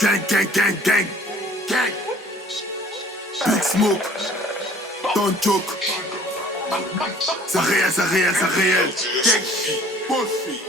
Gang, gang, gang, gang, gang. Big Smoke, don't joke. C'est réel, c'est réel, c'est réel. Gang, bossy.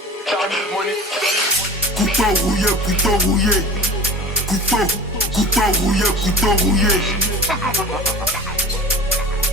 Couteau rouillé, couteau rouillé. Couteau rouillé, couteau rouillé.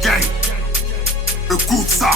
Gang, écoute ça.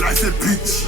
Là c'est bitch.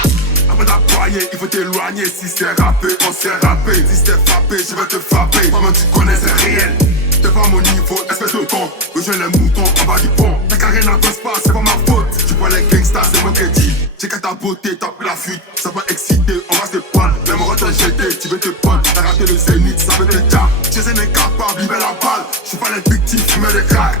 Avant d'approyer, il faut t'éloigner. Si c'est rappé, on s'est rappé. Si c'est frappé, je vais te frapper. Comment tu connais, c'est réel. T'es pas à mon niveau, espèce de con. Rejoins les moutons en bas du pont. Ta carrière n'avance pas, c'est pas ma faute. Tu vois les gangsters, c'est moi qui dis. J'ai qu'à ta beauté, t'as pris la fuite. Ça va exciter, on va se prendre. Même on va te jeter, tu veux te prendre. T'as raté le zénith, ça veut te dire. Tu es incapable, libère la balle. Je suis pas les victimes, tu mets des cracks.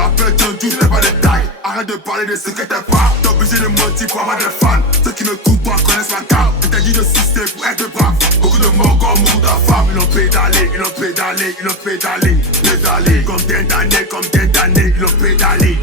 Appelle ton doute, t'es pas des tailles. Arrête de parler de ce que t'es pas. T'es obligé de mentir pour avoir des fans. Ceux qui me coupent pas connaissent ma carte. T'es dit de sister pour être brave. Beaucoup de morts comme beaucoup de femmes. Ils ont pédalé, ils ont pédalé, ils ont pédalé. Pédalé, combien d'années, ils ont pédalé.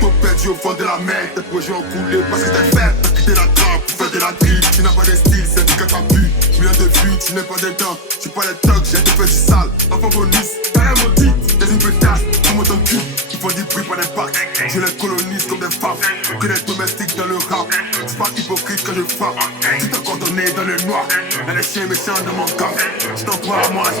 Couteau perdu au fond de la mer. Tes projets ont coulé parce que t'es faible. T'as quitté la trappe pour faire de la drip. Tu n'as pas de style, c'est du que t'as pu. Millions de vues, tu n'es pas dedans. Je suis pas les thugs, j'ai te fait du sale. Enfant bonus, t'as rien maudit. T'es une pétasse, comment ton cul. Ils font du bruit pour les packs. Je les colonise comme des femmes. Que des domestiques dans le rap. C'est pas hypocrite quand je frappe. Tu t'es coordonné dans le noir. Y'a des chiens méchants dans mon camp. Je t'en prends à moi, je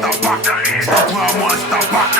t'abatte. Je t'en prends à moi, je t'abatte.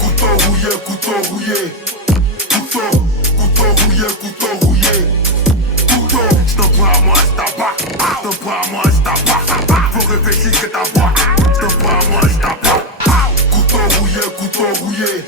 Couteau rouillé, couteau rouillé. Couteau rouillé, couteau rouillé. Couteau, je t'en prends à moi, je t'abatte. Je t'en prends à moi, je t'abatte. Faut réfléchir que ta voix. Je t'en prends à moi, je t'abatte. Couteau rouillé, couteau rouillé.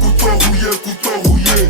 Couteau rouillé, couteau rouillé.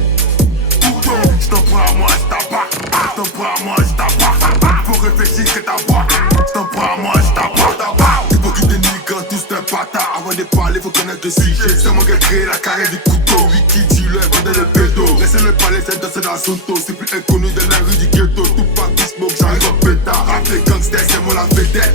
Couteau, je t'en prends à moi, je t'abatte. Je t'en prends à moi, je t'abatte. Faut réfléchir que ta voix. Je t'en prends à moi, je t'abatte. Hypocrite des niggas, tous des bâtards. Avant de parler, faut connaître le sujet. C'est moi qui ai créé la carrière du couteau. Wiki dealer, vendait le bédo. Laissez-le parler, c'est danser dans son dos. C'est plus inconnu de la rue du ghetto. Tout pas Big Smoke, j'arrive en pétard. Rap les gangsters, c'est moi la vedette.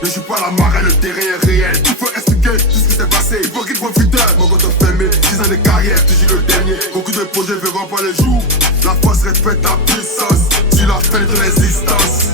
Ne joue pas la marraine, le terrain est réel. Il faut expliquer tout ce qui s'est passé. Hypocrite profiteur, mon compte fermé, 6 ans de carrière, toujours le dernier. Beaucoup de projets verront pas le jour. La force respecte ta puissance. Tu la fais de l'existence.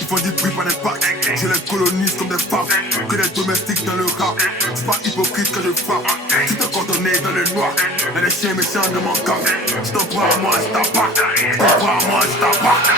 Ils font du bruit par des packs. Je les colonise comme des femmes. Que des domestiques dans le rap. C'est pas hypocrite quand je frappe. Tu te coordonné dans le noir. Y'a des chiens méchants de mon camp. Je t'en prends à moi, je t'abatte. Je t'en prends à moi, je t'abatte.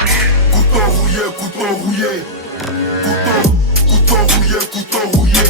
Couteau rouillé, couteau rouillé. Couteau rouillé, couteau rouillé.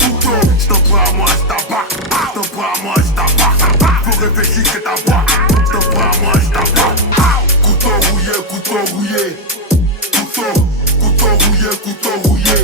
Couteau, je t'en prends à moi, je t'abatte. Je t'en prends à moi, je t'abatte. Faut réfléchir que ta voix. Je t'en prends à moi, je t'abatte. Couteau rouillé, couteau rouillé. Couteau rouillé, couteau rouillé.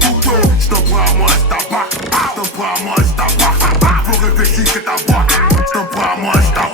Couteau, je t'en prends à moi, je t'abatte. Je t'en prends à moi, je t'abatte. Faut réfléchir que ta voix. Je t'en prends à moi, je t'abatte.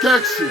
Gangsta.